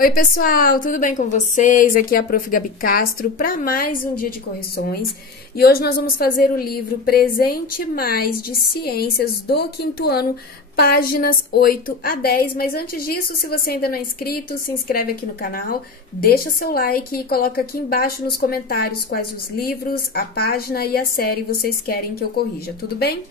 Oi, pessoal, tudo bem com vocês? Aqui é a Prof. Gabi Castro para mais um dia de correções. E hoje nós vamos fazer o livro Presente Mais de Ciências do quinto ano, páginas 8 a 10. Mas antes disso, se você ainda não é inscrito, se inscreve aqui no canal, deixa seu like e coloca aqui embaixo nos comentários quais os livros, a página e a série vocês querem que eu corrija, tudo bem?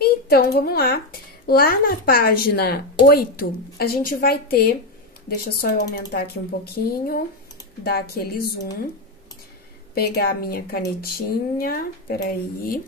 Então, vamos lá. Lá na página 8, a gente vai ter... Deixa só eu aumentar aqui um pouquinho, dar aquele zoom, pegar a minha canetinha, peraí.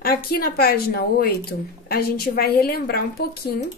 Aqui na página 8, a gente vai relembrar um pouquinho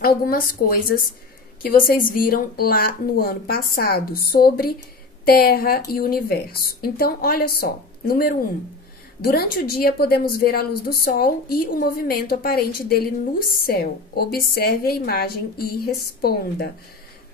algumas coisas que vocês viram lá no ano passado, sobre Terra e Universo. Então, olha só, número 1. Durante o dia, podemos ver a luz do Sol e o movimento aparente dele no céu. Observe a imagem e responda.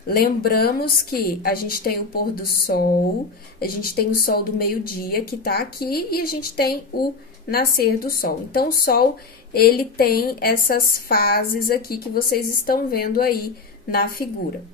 Lembramos que a gente tem o pôr do Sol, a gente tem o Sol do meio-dia, que tá aqui, e a gente tem o nascer do Sol. Então, o Sol, ele tem essas fases aqui que vocês estão vendo aí na figura.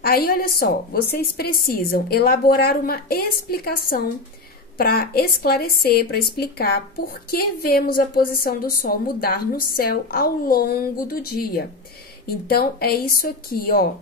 Aí, olha só, vocês precisam elaborar uma explicação para esclarecer, para explicar por que vemos a posição do Sol mudar no céu ao longo do dia. Então, é isso aqui, ó.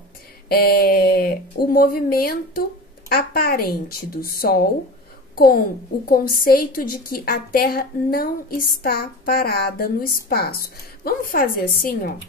O movimento aparente do Sol com o conceito de que a Terra não está parada no espaço. Vamos fazer assim, ó.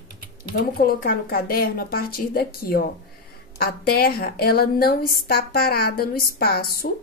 Vamos colocar no caderno a partir daqui, ó. A Terra, ela não está parada no espaço.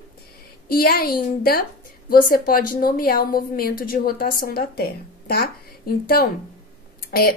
E ainda, você pode nomear o movimento de rotação da Terra, tá? Então,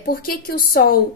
por que o Sol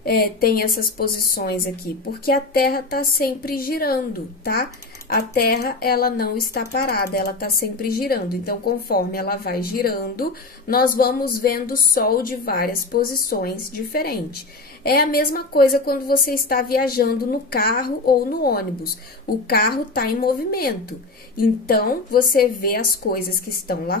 tem essas posições aqui? Porque a Terra está sempre girando, tá? A Terra, ela não está parada, ela está sempre girando. Então, conforme ela vai girando, nós vamos vendo o Sol de várias posições diferentes. É a mesma coisa quando você está viajando no carro ou no ônibus. O carro está em movimento. Então, você vê as coisas que estão lá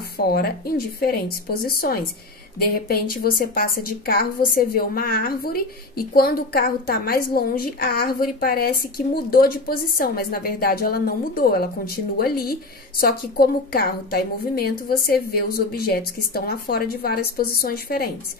fora em diferentes posições. De repente, você passa de carro, você vê uma árvore e quando o carro está mais longe, a árvore parece que mudou de posição, mas na verdade ela não mudou, ela continua ali, só que como o carro está em movimento, você vê os objetos que estão lá fora de várias posições diferentes.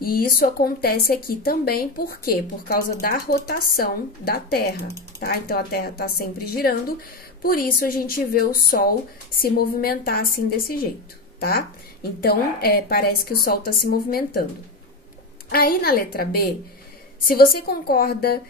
E isso acontece aqui também, por quê? Por causa da rotação da Terra, tá? Então, a Terra está sempre girando, por isso a gente vê o Sol se movimentar assim desse jeito, tá? Então, parece que o Sol está se movimentando. Aí, na letra B, se você concorda,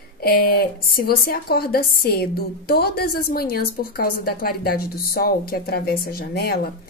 se você acorda cedo todas as manhãs por causa da claridade do Sol que atravessa a janela,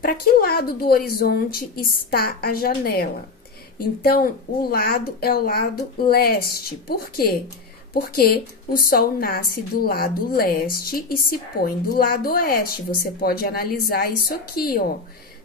para que lado do horizonte está a janela? Então, o lado é o lado leste. Por quê? Porque o Sol nasce do lado leste e se põe do lado oeste. Você pode analisar isso aqui, ó,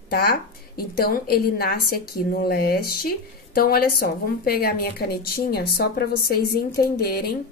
tá? Então, ele nasce aqui no leste. Então, olha só, vamos pegar a minha canetinha só para vocês entenderem.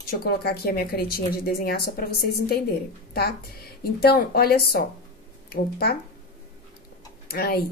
Deixa eu colocar aqui a minha canetinha de desenhar só para vocês entenderem, tá? Então, olha só. Opa. Aí.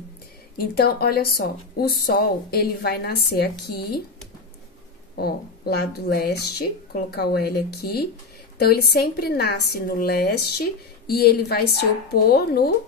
Então, olha só, o Sol, ele vai nascer aqui, ó, lado leste, colocar o L aqui. Então, ele sempre nasce no leste e ele vai se opor no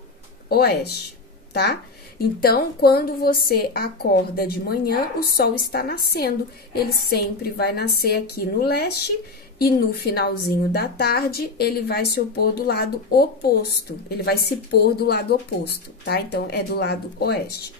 oeste, tá? Então, quando você acorda de manhã, o Sol está nascendo, ele sempre vai nascer aqui no leste e no finalzinho da tarde, ele vai se opor do lado oposto, ele vai se pôr do lado oposto, tá? Então, é do lado oeste.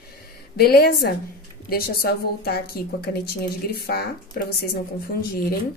Beleza? Deixa só eu voltar aqui com a canetinha de grifar, para vocês não confundirem.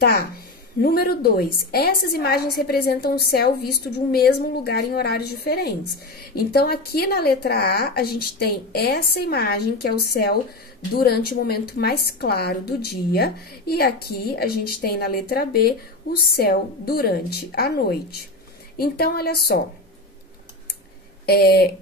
Tá. Número 2. Essas imagens representam o céu visto de um mesmo lugar em horários diferentes. Então, aqui na letra A, a gente tem essa imagem, que é o céu durante o momento mais claro do dia. E aqui, a gente tem na letra B, o céu durante a noite. Então, olha só.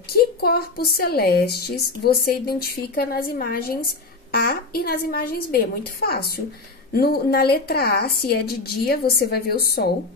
Que corpos celestes você identifica nas imagens A e nas imagens B? Muito fácil. Na letra A, se é de dia, você vai ver o Sol.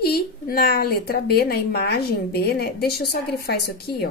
E na letra B, na imagem B, né? Deixa eu só grifar isso aqui,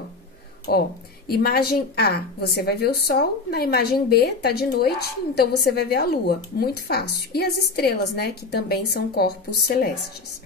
ó. Imagem A, você vai ver o Sol. Na imagem B, tá de noite, então você vai ver a Lua. Muito fácil. E as estrelas, né, que também são corpos celestes.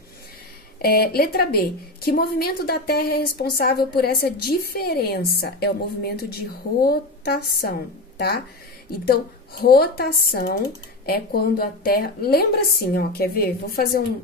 Letra B, que movimento da Terra é responsável por essa diferença? É o movimento de rotação, tá? Então, rotação é quando a Terra... Lembra assim, ó, quer ver? Vou fazer um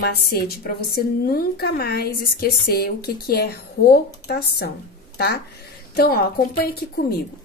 macete para você nunca mais esquecer o que é rotação, tá? Então, ó, acompanha aqui comigo.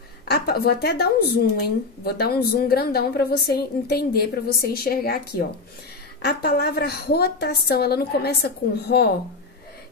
Vou até dar um zoom, hein? Vou dar um zoom grandão para você entender, para você enxergar aqui, ó. A palavra rotação, ela não começa com ró?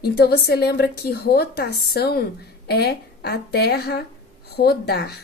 Então, você lembra que rotação é a Terra rodar,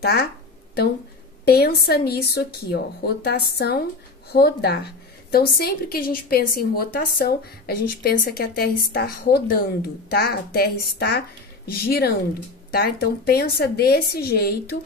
tá? Então, pensa nisso aqui, ó. Rotação, rodar. Então, sempre que a gente pensa em rotação, a gente pensa que a Terra está rodando, tá? A Terra está girando, tá? Então, pensa desse jeito,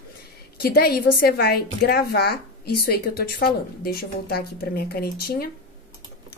que daí você vai gravar isso aí que eu tô te falando. Deixa eu voltar aqui pra minha canetinha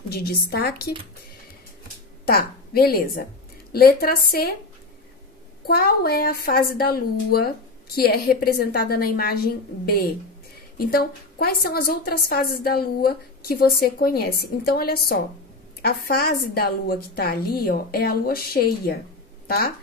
de destaque. Tá, beleza. Letra C, qual é a fase da Lua que é representada na imagem B? Então, quais são as outras fases da Lua que você conhece? Então, olha só, a fase da Lua que tá ali, ó, é a Lua cheia, tá?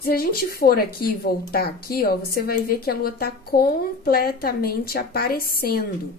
Se a gente for aqui, voltar aqui, ó, você vai ver que a Lua tá completamente aparecendo.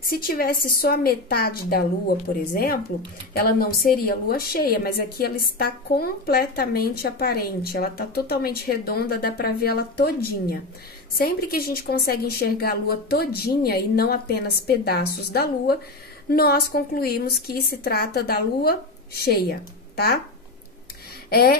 Se tivesse só a metade da Lua, por exemplo, ela não seria Lua cheia, mas aqui ela está completamente aparente, ela tá totalmente redonda, dá pra ver ela todinha. Sempre que a gente consegue enxergar a Lua todinha e não apenas pedaços da Lua, nós concluímos que se trata da Lua cheia, tá?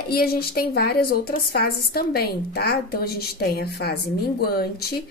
E a gente tem várias outras fases também, tá? Então, a gente tem a fase minguante,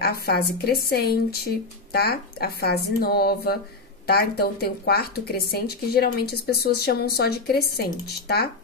a fase crescente, tá? A fase nova, tá? Então, tem o quarto crescente, que geralmente as pessoas chamam só de crescente, tá?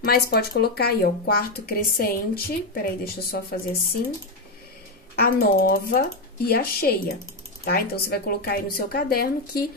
Mas pode colocar aí, ó, quarto crescente, peraí, deixa eu só fazer assim, a nova e a cheia, tá? Então, você vai colocar aí no seu caderno que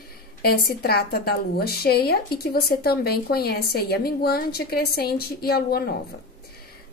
se trata da lua cheia e que você também conhece aí a minguante, a crescente e a lua nova.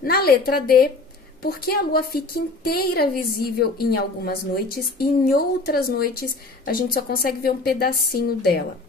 Na letra D, por que a lua fica inteira visível em algumas noites e em outras noites a gente só consegue ver um pedacinho dela?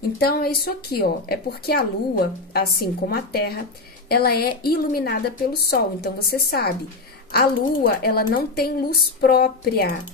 Então, é isso aqui, ó, é porque a lua, assim como a Terra, ela é iluminada pelo Sol. Então, você sabe, a lua, ela não tem luz própria.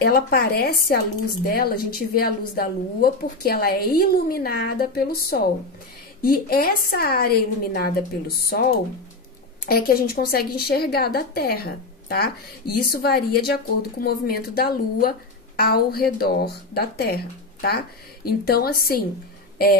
Ela aparece a luz dela, a gente vê a luz da lua porque ela é iluminada pelo Sol. E essa área iluminada pelo Sol é que a gente consegue enxergar da Terra, tá? E isso varia de acordo com o movimento da lua ao redor da Terra, tá? Então, assim,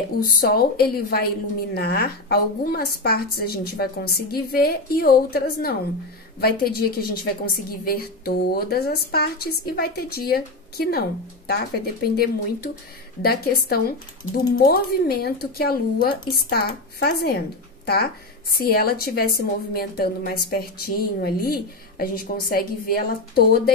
o Sol, ele vai iluminar, algumas partes a gente vai conseguir ver e outras não. Vai ter dia que a gente vai conseguir ver todas as partes e vai ter dia que não, tá? Vai depender muito da questão do movimento que a Lua está fazendo, tá? Se ela estiver se movimentando mais pertinho ali, a gente consegue ver ela toda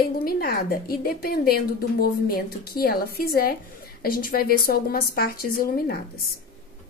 iluminada. E dependendo do movimento que ela fizer, a gente vai ver só algumas partes iluminadas.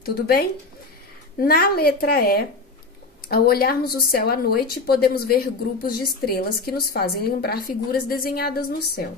Tudo bem? Na letra E, ao olharmos o céu à noite, podemos ver grupos de estrelas que nos fazem lembrar figuras desenhadas no céu.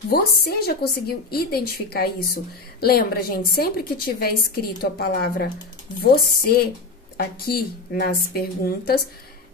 Você já conseguiu identificar isso? Lembra, gente, sempre que tiver escrito a palavra você aqui nas perguntas,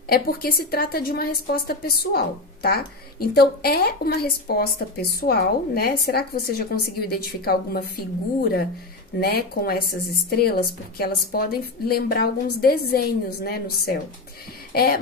é porque se trata de uma resposta pessoal, tá? Então, é uma resposta pessoal, né? Será que você já conseguiu identificar alguma figura, né, com essas estrelas, porque elas podem lembrar alguns desenhos, né, no céu.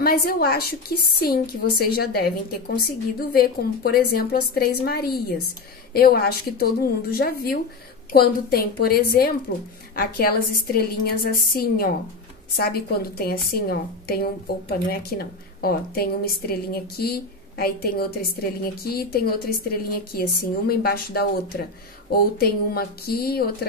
Mas eu acho que sim, que vocês já devem ter conseguido ver, como, por exemplo, as Três Marias. Eu acho que todo mundo já viu quando tem, por exemplo, aquelas estrelinhas assim, ó. Sabe quando tem assim, ó? Tem opa, não é aqui não. Ó, tem uma estrelinha aqui, aí tem outra estrelinha aqui, tem outra estrelinha aqui, assim, uma embaixo da outra. Ou tem uma aqui, outra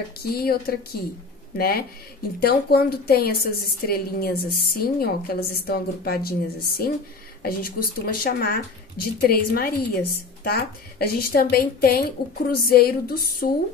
aqui, né? Então, quando tem essas estrelinhas assim, ó, que elas estão agrupadinhas assim, a gente costuma chamar de Três Marias, tá? A gente também tem o Cruzeiro do Sul,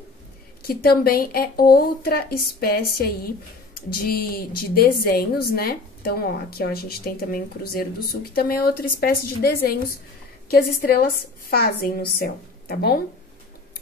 que também é outra espécie aí de desenhos, né? Então, ó, aqui ó, a gente tem também o Cruzeiro do Sul, que também é outra espécie de desenhos que as estrelas fazem no céu, tá bom?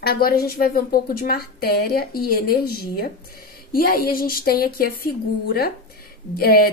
Agora, a gente vai ver um pouco de matéria e energia. E aí, a gente tem aqui a figura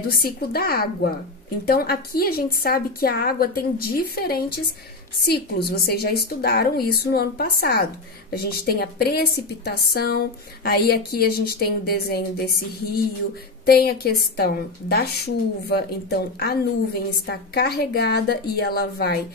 do ciclo da água. Então, aqui a gente sabe que a água tem diferentes ciclos. Vocês já estudaram isso no ano passado. A gente tem a precipitação, aí aqui a gente tem o desenho desse rio, tem a questão da chuva, então a nuvem está carregada e ela vai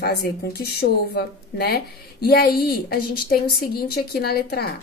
fazer com que chova, né? E aí a gente tem o seguinte aqui na letra A.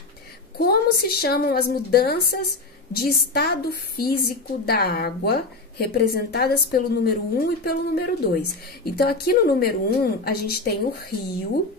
Como se chamam as mudanças de estado físico da água, representadas pelo número 1 e pelo número 2. Então, aqui no número 1, a gente tem o rio,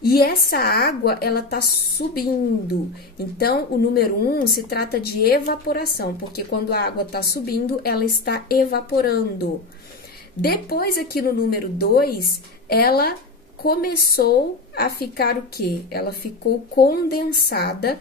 e essa água, ela tá subindo. Então, o número 1 se trata de evaporação, porque quando a água tá subindo, ela está evaporando. Depois, aqui no número 2, ela começou a ficar o quê? Ela ficou condensada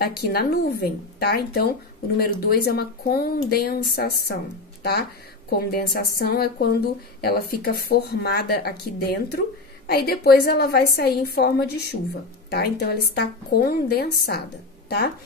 aqui na nuvem, tá? Então, o número 2 é uma condensação, tá? Condensação é quando ela fica formada aqui dentro, aí depois ela vai sair em forma de chuva, tá? Então, ela está condensada, tá?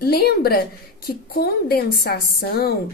Lembra que condensação,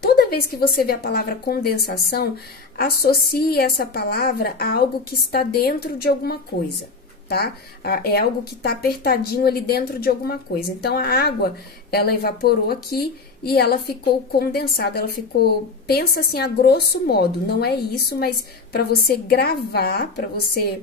toda vez que você vê a palavra condensação, associe essa palavra a algo que está dentro de alguma coisa, tá? É algo que tá apertadinho ali dentro de alguma coisa. Então, a água, ela evaporou aqui e ela ficou condensada, ela ficou, pensa assim, a grosso modo, não é isso, mas para você gravar, para você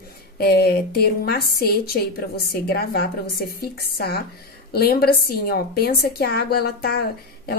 ter um macete aí para você gravar, para você fixar, lembra assim, ó, pensa que a água, ela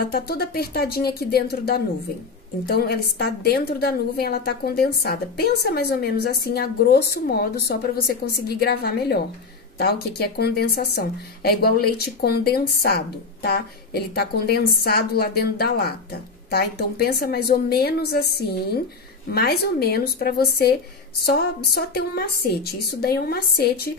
tá toda apertadinha aqui dentro da nuvem. Então, ela está dentro da nuvem, ela está condensada. Pensa mais ou menos assim, a grosso modo, só para você conseguir gravar melhor, tá? O que é condensação? É igual leite condensado, tá? Ele tá condensado lá dentro da lata, tá? Então, pensa mais ou menos assim, mais ou menos para você só ter um macete. Isso daí é um macete,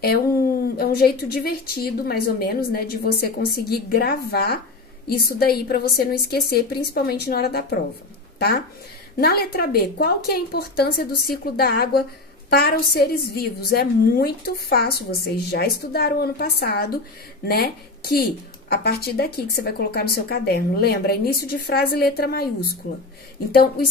é um jeito divertido, mais ou menos, né? De você conseguir gravar isso daí para você não esquecer, principalmente na hora da prova, tá? Na letra B, qual que é a importância do ciclo da água para os seres vivos? É muito fácil, vocês já estudaram ano passado, né? Que a partir daqui que você vai colocar no seu caderno, lembra, início de frase, letra maiúscula. Então, os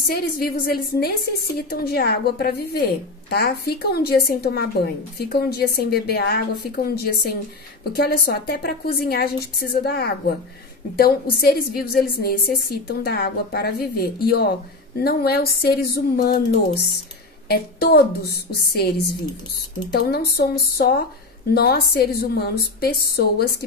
seres vivos, eles necessitam de água para viver, tá? Fica um dia sem tomar banho, fica um dia sem beber água, fica um dia sem... Porque, olha só, até para cozinhar a gente precisa da água. Então, os seres vivos, eles necessitam da água para viver. E, ó, não é os seres humanos, é todos os seres vivos. Então, não somos só nós, seres humanos, pessoas que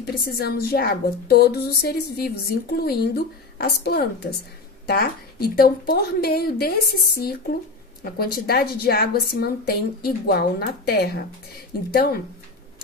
precisamos de água. Todos os seres vivos, incluindo as plantas, tá? Então, por meio desse ciclo, a quantidade de água se mantém igual na Terra. Então,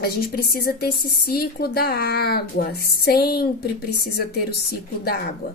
a gente precisa ter esse ciclo da água, sempre precisa ter o ciclo da água,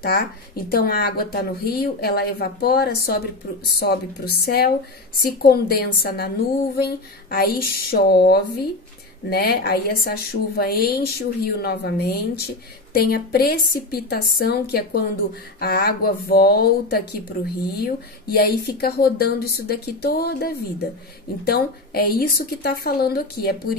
tá? Então, a água tá no rio, ela evapora, sobe pro céu, se condensa na nuvem, aí chove, né? Aí essa chuva enche o rio novamente, tem a precipitação, que é quando a água volta aqui para o rio, e aí fica rodando isso daqui toda a vida. Então, é isso que está falando aqui, é por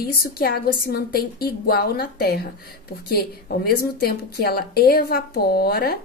isso que a água se mantém igual na Terra, porque ao mesmo tempo que ela evapora,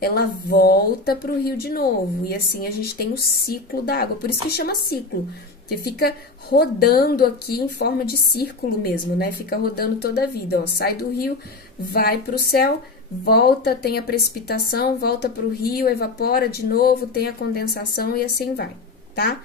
ela volta para o rio de novo, e assim a gente tem o ciclo da água, por isso que chama ciclo, que fica rodando aqui em forma de círculo mesmo, né? Fica rodando toda a vida, ó. Sai do rio, vai para o céu, volta, tem a precipitação, volta para o rio, evapora de novo, tem a condensação e assim vai, tá?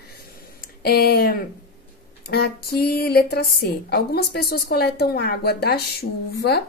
Aqui, letra C. Algumas pessoas coletam água da chuva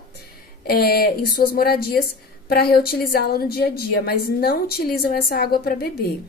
em suas moradias para reutilizá-la no dia a dia, mas não utilizam essa água para beber.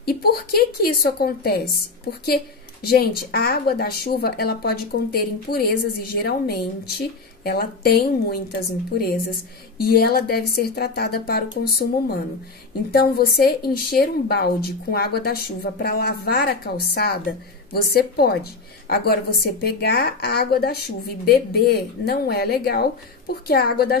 E por que que isso acontece? Porque, gente, a água da chuva, ela pode conter impurezas e geralmente ela tem muitas impurezas e ela deve ser tratada para o consumo humano. Então, você encher um balde com água da chuva para lavar a calçada, você pode. Agora, você pegar a água da chuva e beber não é legal, porque a água da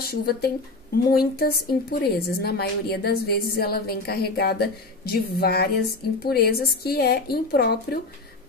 chuva tem muitas impurezas. Na maioria das vezes, ela vem carregada de várias impurezas que é impróprio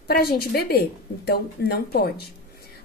para a gente beber. Então, não pode.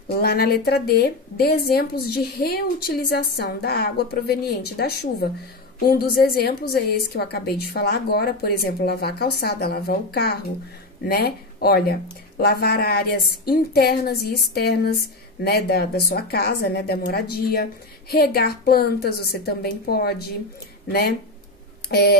Lá na letra D, dê exemplos de reutilização da água proveniente da chuva. Um dos exemplos é esse que eu acabei de falar agora, por exemplo, lavar a calçada, lavar o carro, né? Olha, lavar áreas internas e externas, né, da sua casa, né, da moradia, regar plantas, você também pode, né,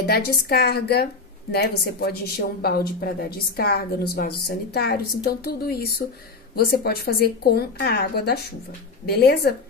dar descarga, né, você pode encher um balde para dar descarga nos vasos sanitários, então tudo isso você pode fazer com a água da chuva, beleza?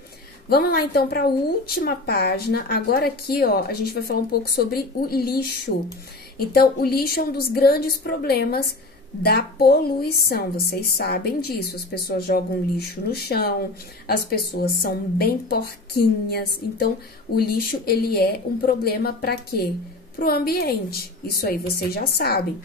Vamos lá, então, para a última página. Agora aqui, ó, a gente vai falar um pouco sobre o lixo. Então, o lixo é um dos grandes problemas da poluição. Vocês sabem disso. As pessoas jogam lixo no chão, as pessoas são bem porquinhas. Então, o lixo, ele é um problema para quê? Para o ambiente. Isso aí vocês já sabem.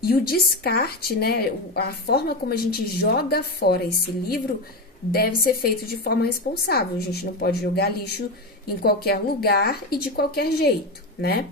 E o descarte, né, a forma como a gente joga fora esse livro deve ser feito de forma responsável. A gente não pode jogar lixo em qualquer lugar e de qualquer jeito, né?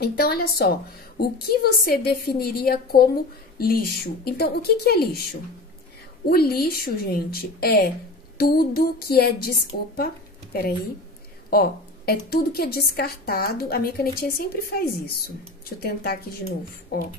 Então, olha só, o que você definiria como lixo? Então, o que é lixo? O lixo, gente, é tudo que é... Opa, peraí. Ó, é tudo que é descartado. A minha canetinha sempre faz isso. Deixa eu tentar aqui de novo, ó.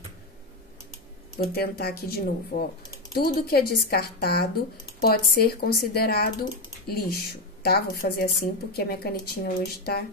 Vou tentar aqui de novo, ó. Tudo que é descartado pode ser considerado lixo, tá? Vou fazer assim porque a minha canetinha hoje tá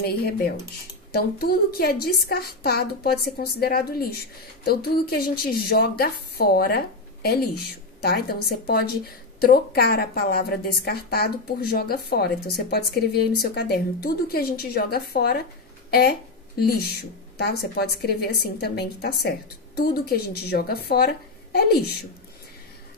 meio rebelde. Então, tudo que é descartado pode ser considerado lixo. Então, tudo que a gente joga fora é lixo, tá? Então, você pode trocar a palavra descartado por joga fora. Então, você pode escrever aí no seu caderno. Tudo que a gente joga fora é lixo, tá? Você pode escrever assim também que tá certo. Tudo que a gente joga fora é lixo.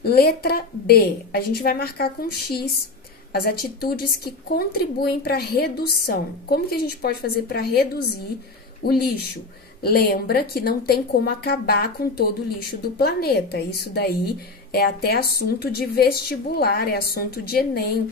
Letra B, a gente vai marcar com X as atitudes que contribuem para a redução. Como que a gente pode fazer para reduzir o lixo? Lembra que não tem como acabar com todo o lixo do planeta. Isso daí é até assunto de vestibular, é assunto de Enem.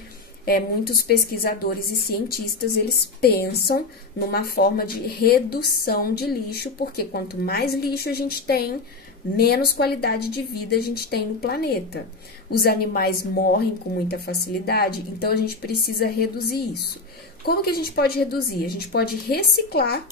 Muitos pesquisadores e cientistas, eles pensam numa forma de redução de lixo, porque quanto mais lixo a gente tem, menos qualidade de vida a gente tem no planeta. Os animais morrem com muita facilidade, então a gente precisa reduzir isso. Como que a gente pode reduzir? A gente pode reciclar.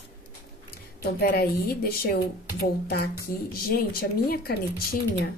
Então, peraí, deixa eu voltar aqui. Gente, a minha canetinha,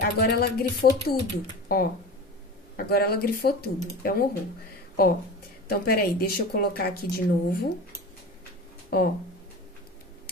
agora ela grifou tudo, ó. Agora ela grifou tudo, é um horror. Ó, então, peraí, deixa eu colocar aqui de novo. Ó,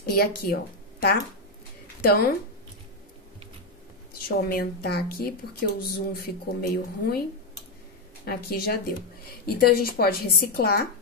e aqui, ó, tá? Então, deixa eu aumentar aqui, porque o zoom ficou meio ruim. Aqui já deu. Então, a gente pode reciclar,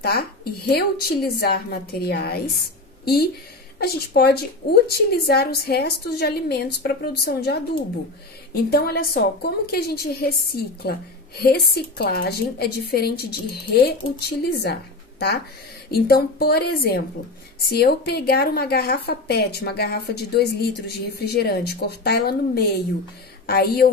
tá? E reutilizar materiais. E a gente pode utilizar os restos de alimentos para produção de adubo. Então, olha só, como que a gente recicla? Reciclagem é diferente de reutilizar, tá? Então, por exemplo, se eu pegar uma garrafa PET, uma garrafa de 2 litros de refrigerante, cortar ela no meio, aí eu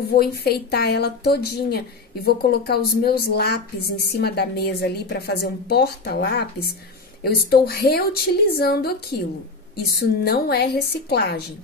vou enfeitar ela todinha e vou colocar os meus lápis em cima da mesa ali para fazer um porta-lápis, eu estou reutilizando aquilo. Isso não é reciclagem.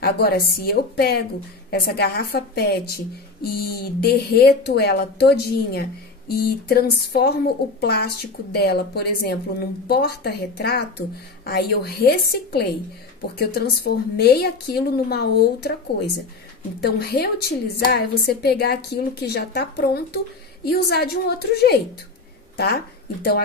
Agora, se eu pego essa garrafa PET e derreto ela todinha e transformo o plástico dela, por exemplo, num porta-retrato, aí eu reciclei, porque eu transformei aquilo numa outra coisa. Então, reutilizar é você pegar aquilo que já está pronto e usar de um outro jeito, tá? Então, a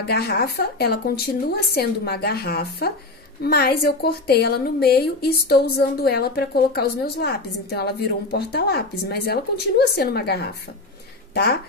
garrafa, ela continua sendo uma garrafa, mas eu cortei ela no meio e estou usando ela para colocar os meus lápis. Então, ela virou um porta-lápis, mas ela continua sendo uma garrafa, tá?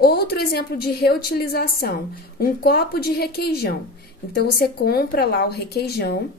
Outro exemplo de reutilização, um copo de requeijão. Então, você compra lá o requeijão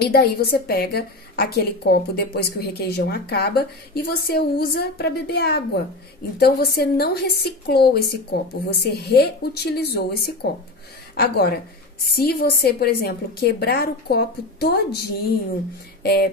e daí você pega aquele copo depois que o requeijão acaba e você usa para beber água. Então, você não reciclou esse copo, você reutilizou esse copo. Agora, se você, por exemplo, quebrar o copo todinho,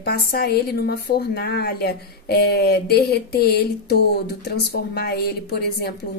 passar ele numa fornalha, derreter ele todo, transformar ele, por exemplo,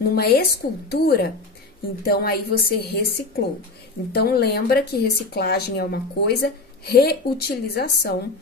numa escultura, Então, aí você reciclou. Então, lembra que reciclagem é uma coisa, reutilização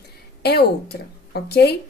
é outra, ok?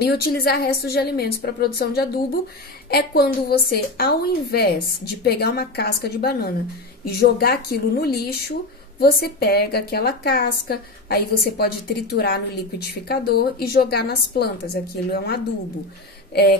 E utilizar restos de alimentos para produção de adubo é quando você, ao invés de pegar uma casca de banana e jogar aquilo no lixo, você pega aquela casca, aí você pode triturar no liquidificador e jogar nas plantas, aquilo é um adubo.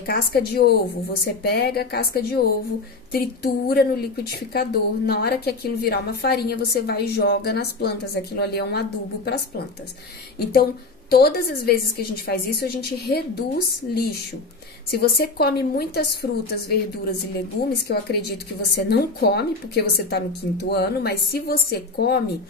Casca de ovo, você pega a casca de ovo, tritura no liquidificador, na hora que aquilo virar uma farinha, você vai e joga nas plantas, aquilo ali é um adubo para as plantas. Então, todas as vezes que a gente faz isso, a gente reduz lixo. Se você come muitas frutas, verduras e legumes, que eu acredito que você não come, porque você está no 5º ano, mas se você come,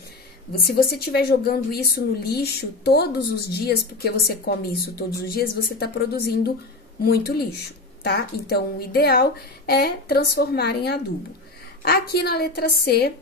se você estiver jogando isso no lixo todos os dias, porque você come isso todos os dias, você está produzindo muito lixo, tá? Então, o ideal é transformar em adubo. Aqui na letra C,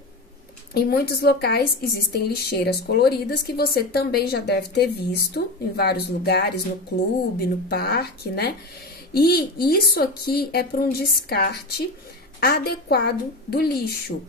em muitos locais existem lixeiras coloridas que você também já deve ter visto em vários lugares, no clube, no parque, né? E isso aqui é para um descarte adequado do lixo.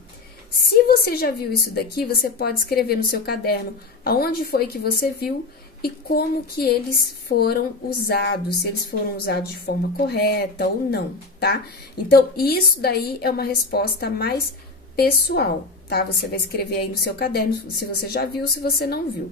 Se você já viu isso daqui, você pode escrever no seu caderno aonde foi que você viu e como que eles foram usados, se eles foram usados de forma correta ou não, tá? Então, isso daí é uma resposta mais pessoal, tá? Você vai escrever aí no seu caderno se você já viu, se você não viu.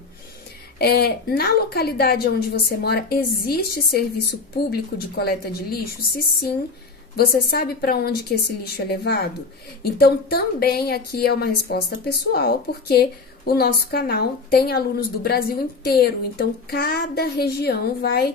Na localidade onde você mora, existe serviço público de coleta de lixo? Se sim, você sabe para onde que esse lixo é levado? Então, também aqui é uma resposta pessoal, porque o nosso canal tem alunos do Brasil inteiro, então cada região vai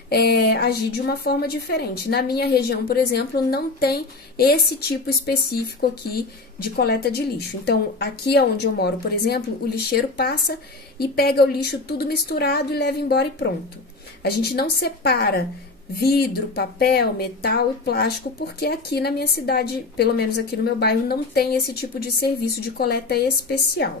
agir de uma forma diferente. Na minha região, por exemplo, não tem esse tipo específico aqui de coleta de lixo. Então, aqui onde eu moro, por exemplo, o lixeiro passa e pega o lixo tudo misturado e leva embora e pronto. A gente não separa vidro, papel, metal e plástico, porque aqui na minha cidade, pelo menos aqui no meu bairro, não tem esse tipo de serviço de coleta especial,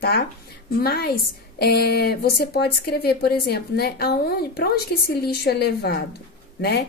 tá? Mas você pode escrever, por exemplo, né, para onde que esse lixo é levado, né?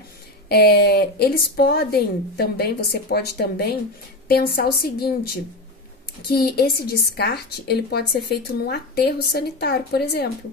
Eles podem também, você pode também pensar o seguinte, que esse descarte, ele pode ser feito num aterro sanitário, por exemplo.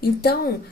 Então,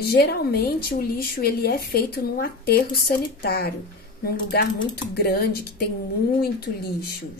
geralmente o lixo, ele é feito num aterro sanitário, num lugar muito grande, que tem muito lixo,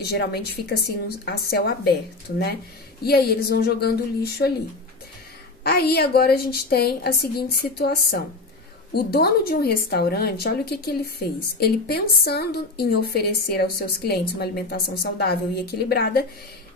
geralmente fica assim a céu aberto, né? E aí eles vão jogando o lixo ali. Aí agora a gente tem a seguinte situação. O dono de um restaurante, olha o que ele fez. Ele, pensando em oferecer aos seus clientes uma alimentação saudável e equilibrada,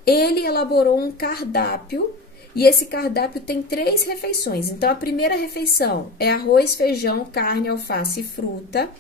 ele elaborou um cardápio, e esse cardápio tem 3 refeições. Então, a primeira refeição é arroz, feijão, carne, alface e fruta.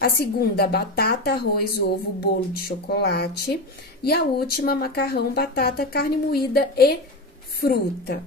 A segunda, batata, arroz, ovo, bolo de chocolate. E a última, macarrão, batata, carne moída e fruta.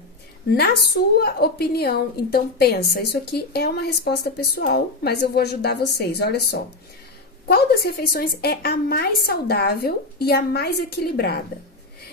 Na sua opinião, então pensa, isso aqui é uma resposta pessoal, mas eu vou ajudar vocês, olha só. Qual das refeições é a mais saudável e a mais equilibrada?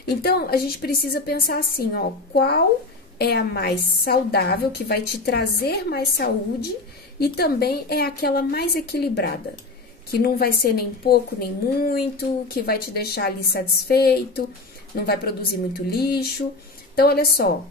Então, a gente precisa pensar assim, ó, qual é a mais saudável, que vai te trazer mais saúde, e também é aquela mais equilibrada, que não vai ser nem pouco nem muito, que vai te deixar ali satisfeito, não vai produzir muito lixo. Então, olha só,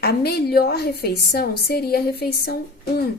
a melhor refeição seria a refeição 1,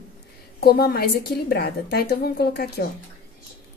como a mais equilibrada, tá? Então, vamos colocar aqui, ó,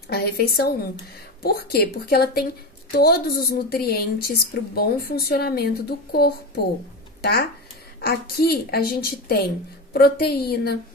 a refeição 1. Por quê? Porque ela tem todos os nutrientes para o bom funcionamento do corpo, tá? Aqui a gente tem proteína,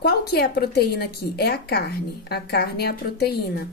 qual que é a proteína aqui? É a carne é a proteína.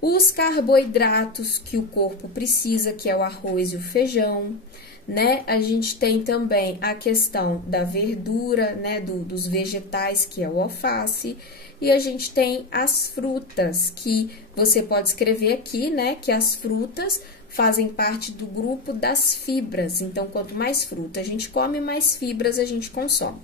Os carboidratos que o corpo precisa, que é o arroz e o feijão, né? A gente tem também a questão da verdura, né? Dos vegetais, que é o alface. E a gente tem as frutas, que você pode escrever aqui, né? Que as frutas fazem parte do grupo das fibras. Então, quanto mais fruta a gente come, mais fibras a gente consome.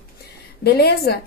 Beleza?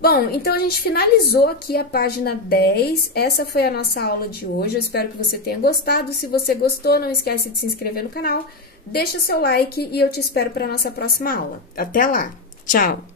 Bom, então a gente finalizou aqui a página 10. Essa foi a nossa aula de hoje. Eu espero que você tenha gostado. Se você gostou, não esquece de se inscrever no canal. Deixa seu like e eu te espero para a nossa próxima aula. Até lá! Tchau!